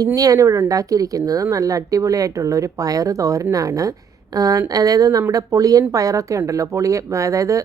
ഇന്ന് ഞാനിവിടെ ഉണ്ടാക്കിയിരിക്കുന്നത് നല്ല അടിപൊളിയായിട്ടുള്ളൊരു പയർ തോരനാണ്. അതായത് നമ്മുടെ പൊളിയൻ പയറൊക്കെ ഉണ്ടല്ലോ, അതായത്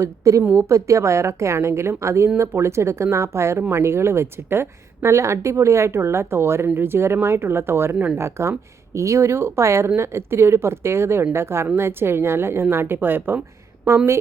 ഒത്തിരി മൂപ്പെത്തിയ പയറൊക്കെ ആണെങ്കിലും അതിൽ നിന്ന് പൊളിച്ചെടുക്കുന്ന ആ പയർ മണികൾ വെച്ചിട്ട് നല്ല അടിപൊളിയായിട്ടുള്ള തോരൻ, രുചികരമായിട്ടുള്ള തോരൻ ഉണ്ടാക്കാം. ഈ ഒരു പയറിന് ഇത്തിരി ഒരു പ്രത്യേകതയുണ്ട്. കാരണം എന്ന് വെച്ച് കഴിഞ്ഞാൽ, ഞാൻ നാട്ടിൽ പോയപ്പം മമ്മി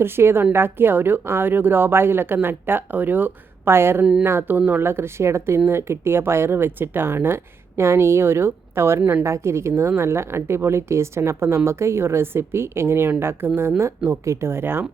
കൃഷി ചെയ്തുണ്ടാക്കിയ ആ ഒരു ഗ്രോ ബാഗിലൊക്കെ നട്ട ഒരു പയറിനകത്തു നിന്നുള്ള കൃഷിയിടത്തു നിന്ന് കിട്ടിയ പയർ വെച്ചിട്ടാണ് ഞാൻ ഈ ഒരു തോരൻ ഉണ്ടാക്കിയിരിക്കുന്നത്. നല്ല അടിപൊളി ടേസ്റ്റാണ്. അപ്പോൾ നമുക്ക് ഈ ഒരു റെസിപ്പി എങ്ങനെയാണ് ഉണ്ടാക്കുന്നതെന്ന് നോക്കിയിട്ട് വരാം.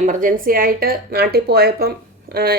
എമർജൻസി ആയിട്ട് നാട്ടിൽ പോയപ്പം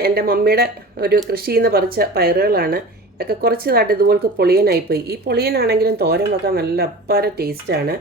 എൻ്റെ മമ്മിയുടെ ഒരു കൃഷിയിൽ നിന്ന് പറിച്ച പയറുകളാണ്. ഇതൊക്കെ കുറച്ച് നാട്ട് ഇതുപോലൊക്കെ പൊളിയനായിപ്പോയി. ഈ പൊളിയനാണെങ്കിലും തോരൻ വെക്കാൻ നല്ല അപ്പാര ടേസ്റ്റാണ്.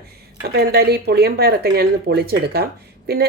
അപ്പോൾ എന്തായാലും ഈ പൊളിയൻ പയറൊക്കെ ഞാനിന്ന് പൊളിച്ചെടുക്കാം. പിന്നെ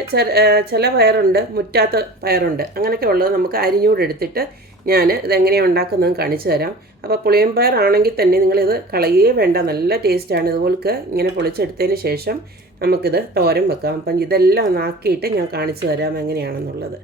ചില പയറുണ്ട്, മുറ്റാത്ത പയറുണ്ട്. അങ്ങനെയൊക്കെ ഉള്ളത് നമുക്ക് അരിഞ്ഞൂടെടുത്തിട്ട് ഞാൻ ഇതെങ്ങനെയാണ് ഉണ്ടാക്കുന്നതെന്ന് കാണിച്ചു തരാം. അപ്പോൾ പുളിയൻ പയറാണെങ്കിൽ തന്നെ നിങ്ങളിത് കളയേ വേണ്ട, നല്ല ടേസ്റ്റാണ്. ഇതുപോലൊക്കെ ഇങ്ങനെ പൊളിച്ചെടുത്തതിന് ശേഷം നമുക്കിത് തോരൻ വെക്കാം. അപ്പം ഇതെല്ലാം ഒന്നാക്കിയിട്ട് ഞാൻ കാണിച്ചു തരാം എങ്ങനെയാണെന്നുള്ളത്.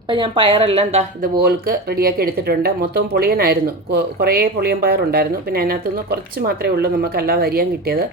അപ്പോൾ ഞാൻ പയറെല്ലാം ഇതുപോലക്ക് റെഡിയാക്കി എടുത്തിട്ടുണ്ട്. മൊത്തം പൊളിയനായിരുന്നു, കുറേ പൊളിയൻ പയറുണ്ടായിരുന്നു. പിന്നെ അതിനകത്തുനിന്ന് കുറച്ച് മാത്രമേ ഉള്ളൂ നമുക്കല്ലാതെ അരിയാൻ കിട്ടിയത്.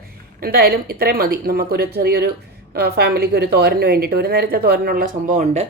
എന്തായാലും ഇത്രയും മതി. നമുക്കൊരു ചെറിയൊരു ഫാമിലിക്ക് ഒരു തോരന് വേണ്ടിയിട്ട്, ഒരു നേരത്തെ തോരനുള്ള സംഭവമുണ്ട്.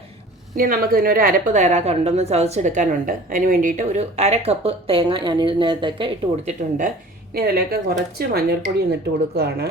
ഇനി നമുക്ക് ഇതിനൊരു അരപ്പ് തയ്യാറാക്കാനുണ്ടെന്ന് ചതച്ചെടുക്കാനുണ്ട്. അതിന് വേണ്ടിയിട്ട് ഒരു 1/2 കപ്പ് തേങ്ങ ഞാൻ ഇതിനകത്തൊക്കെ ഇട്ട് കൊടുത്തിട്ടുണ്ട്. ഇനി അതിലേക്ക് കുറച്ച് മഞ്ഞൾപ്പൊടി ഒന്ന് ഇട്ട് കൊടുക്കുകയാണ്.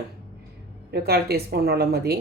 ഒരു 1/4 ടീസ്പൂണോളം മതി.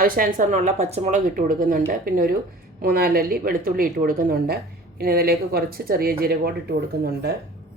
ആവശ്യാനുസരണമുള്ള പച്ചമുളക് ഇട്ട് കൊടുക്കുന്നുണ്ട്. പിന്നെ ഒരു 3-4 അല്ലി വെളുത്തുള്ളി ഇട്ട് കൊടുക്കുന്നുണ്ട്. പിന്നെ ഇതിലേക്ക് കുറച്ച് ചെറിയ ജീരകം ഇട്ട് കൊടുക്കുന്നുണ്ട്.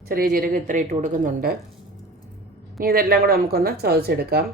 ചെറിയ ജീരകം ഇത്ര ഇട്ട് കൊടുക്കുന്നുണ്ട്. ഇനി ഇതെല്ലാം കൂടെ നമുക്കൊന്ന് ചതച്ചെടുക്കാം.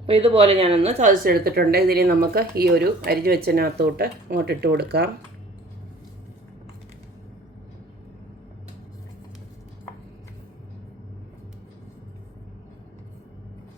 അപ്പോൾ ഇതുപോലെ ഞാനൊന്ന് ചതച്ചെടുത്തിട്ടുണ്ട്. ഇതിന് നമുക്ക് ഈ ഒരു അരിഞ്ഞു വെച്ചതിനകത്തോട്ട് അങ്ങോട്ട് ഇട്ട് കൊടുക്കാം.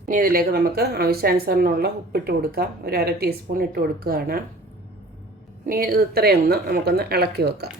ഇനി ഇതിലേക്ക് നമുക്ക് ആവശ്യാനുസരണമുള്ള ഉപ്പിട്ട് കൊടുക്കാം. ഒരു 1/2 ടീസ്പൂൺ ഇട്ട് കൊടുക്കുകയാണ്. ഇനി ഇത് ഇത്രയൊന്ന് നമുക്കൊന്ന് ഇളക്കി വെക്കാം.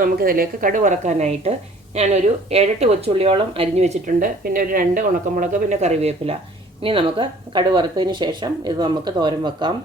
നമുക്കിതിലേക്ക് കടുക് വറക്കാനായിട്ട് ഞാനൊരു 7-8 കൊച്ചുള്ളിയോളം അരിഞ്ഞു വെച്ചിട്ടുണ്ട്. പിന്നെ ഒരു 2 ഉണക്കമുളക്, പിന്നെ കറിവേപ്പില. ഇനി നമുക്ക് കടുക് വറുത്തതിന് ശേഷം ഇത് നമുക്ക് തോരൻ വെക്കാം.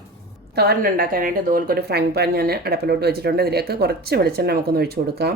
തോരൻ ഉണ്ടാക്കാനായിട്ട് ഇതുപോലൊരു ഫ്രൈങ് പാൻ ഞാൻ അടുപ്പിലോട്ട് വെച്ചിട്ടുണ്ട്. ഇതിലേക്ക് കുറച്ച് വെളിച്ചെണ്ണ നമുക്കൊന്ന് ഒഴിച്ചു കൊടുക്കാം.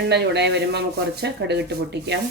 എണ്ണ ചൂടായി വരുമ്പോൾ നമുക്ക് കുറച്ച് കടുക് ഇട്ട് പൊട്ടിക്കാം.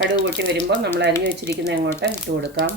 കടുക് പൊട്ടി വരുമ്പോൾ നമ്മൾ അരിഞ്ഞു വെച്ചിരിക്കുന്ന അങ്ങോട്ട് ഇട്ട് കൊടുക്കാം.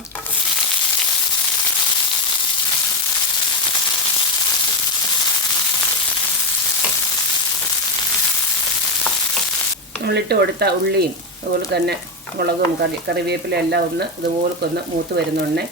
നമ്മളിട്ട് കൊടുത്ത ഉള്ളിയും അതുപോലെ തന്നെ മുളകും കറിവേപ്പില എല്ലാം ഒന്ന് ഇതുപോലൊന്ന് മൂത്ത് വരുന്നുണ്ടേ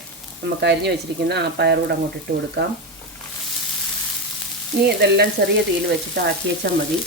നമുക്ക് അരിഞ്ഞു വെച്ചിരിക്കുന്ന ആ പയറൂടെ അങ്ങോട്ട് ഇട്ട് കൊടുക്കാം. ഇനി ഇതെല്ലാം ചെറിയ തീയിൽ വെച്ചിട്ട് ആക്കി വെച്ചാൽ മതി.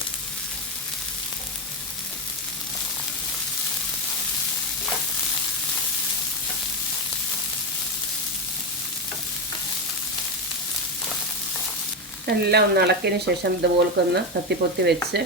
എല്ലാം ഒന്ന് ഇളക്കിയതിന് ശേഷം ഇതുപോലൊന്ന് തത്തിപ്പൊത്തി വെച്ച്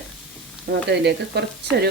നമുക്കതിലേക്ക് കുറച്ചൊരു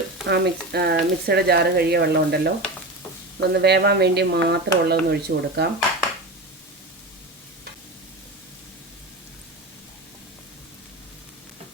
മിക്സിയുടെ ജാറ് കഴിയ വെള്ളം ഉണ്ടല്ലോ, അതൊന്ന് വേവാൻ വേണ്ടി മാത്രം ഉള്ളതൊന്ന് ഒഴിച്ചു കൊടുക്കാം.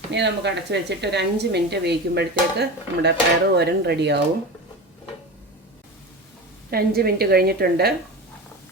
ഇനി നമുക്ക് അടച്ച് വെച്ചിട്ട് ഒരു 5 മിനിറ്റ് വേവിക്കുമ്പോഴത്തേക്ക് നമ്മുടെ പയറ് തോരൻ റെഡിയാവും. 5 മിനിറ്റ് കഴിഞ്ഞിട്ടുണ്ട്.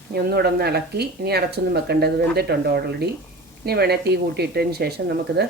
ഇനി ഒന്നുകൂടെ ഒന്ന് ഇളക്കി, ഇനി അടച്ചൊന്നും വെക്കേണ്ടത്, വെന്തിട്ടുണ്ട് ഓൾറെഡി. ഇനി വേണേൽ തീ കൂട്ടിയിട്ടതിന് ശേഷം നമുക്കിത്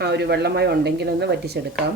ആ ഒരു വെള്ളമയം ഉണ്ടെങ്കിലൊന്ന് വറ്റിച്ചെടുക്കാം.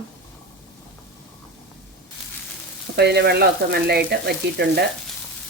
അപ്പോൾ ഇതിൻ്റെ വെള്ളമൊക്കെ നല്ലതായിട്ട് വറ്റിയിട്ടുണ്ട്.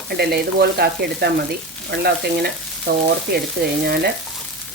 കണ്ടല്ലേ, ഇതുപോലെ കാക്കിയെടുത്താൽ മതി. വെള്ളമൊക്കെ ഇങ്ങനെ തോർത്തി എടുത്തു കഴിഞ്ഞാൽ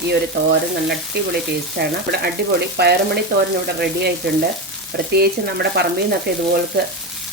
ഈ ഒരു തോരൻ നല്ല അടിപൊളി ടേസ്റ്റാണ്. ഇവിടെ അടിപൊളി പയറുമണി തോരൻ ഇവിടെ റെഡി ആയിട്ടുണ്ട്. പ്രത്യേകിച്ച് നമ്മുടെ പറമ്പിൽ നിന്നൊക്കെ ഇതുപോലൊക്കെ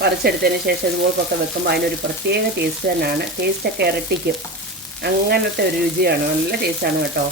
പറിച്ചെടുത്തതിന് ശേഷം ഇതുപോലൊക്കെ വെക്കുമ്പോൾ അതിനൊരു പ്രത്യേക ടേസ്റ്റ് തന്നെയാണ്. ടേസ്റ്റൊക്കെ ഇരട്ടിക്കും. അങ്ങനത്തെ ഒരു രുചിയാണ്, നല്ല ടേസ്റ്റാണ് കേട്ടോ.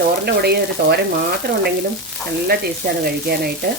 ചോറിൻ്റെ കൂടെ ഒരു തോരൻ മാത്രം ഉണ്ടെങ്കിലും നല്ല ടേസ്റ്റാണ് കഴിക്കാനായിട്ട്.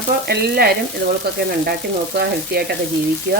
അപ്പോൾ എല്ലാവരും ഇതുപോലൊക്കെ ഒന്ന് ഉണ്ടാക്കി നോക്കുക, ഹെൽത്തി ആയിട്ടൊക്കെ ജീവിക്കുക.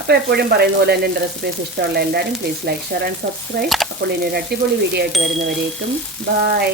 അപ്പോൾ എപ്പോഴും പറയുന്ന പോലെ തന്നെ എൻ്റെ റെസിപ്പീസ് ഇഷ്ടമുള്ള എല്ലാവരും please like, share and subscribe. അപ്പോൾ ഇനി ഒരു അടിപൊളി വീഡിയോ ആയിട്ട് വരുന്നവരേക്കും ബൈ.